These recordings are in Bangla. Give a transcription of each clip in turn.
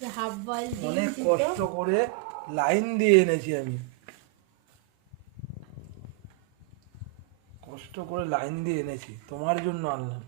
হাফ বয়েল ডিম অনেক কষ্ট করে লাইন দিয়ে এনেছি আমি, কষ্ট করে লাইন দিয়ে এনেছি, তোমার জন্য আনলাম।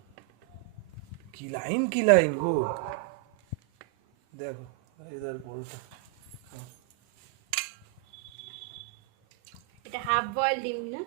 কি লাইন গো, দেখো এদের বলটা। এটা হাফ বয়েল ডিম না,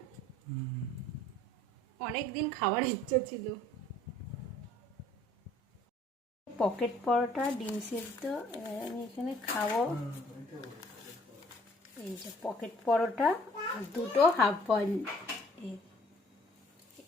অনেক দিন খাওয়ার ইচ্ছা ছিল। পকেট পরোটা ডিম সেদ্ধ, এবার আমি এখানে খাবো। এই যে পকেট পরোটা আর দুটো হাফ বয়েল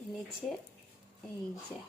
এনেছে। এই যে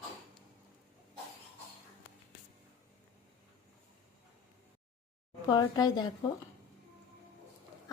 পরোটায় দেখো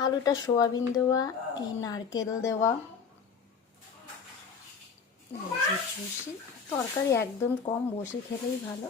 আলুটা সোয়াবিন দেওয়া, এই নারকেল দেওয়া, তরকারি একদম কম, বসে খেলেই ভালো।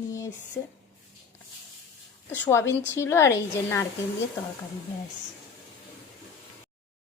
নিয়ে এসছে তো সোয়াবিন ছিল আর এই যে নারকেল দিয়ে তরকারি, ব্যাস।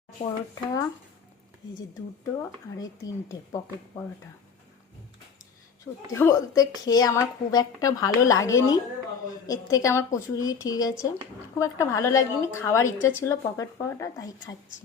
পরোটা এই যে দুটো আর এই তিনটে পকেট পরোটা। সত্যি বলতে খেয়ে আমার খুব একটা ভালো লাগেনি, এর থেকে আমার কচুরি ঠিক আছে, খুব একটা ভালো লাগেনি। খাওয়ার ইচ্ছা ছিল পকেট পরোটা, তাই খাচ্ছি।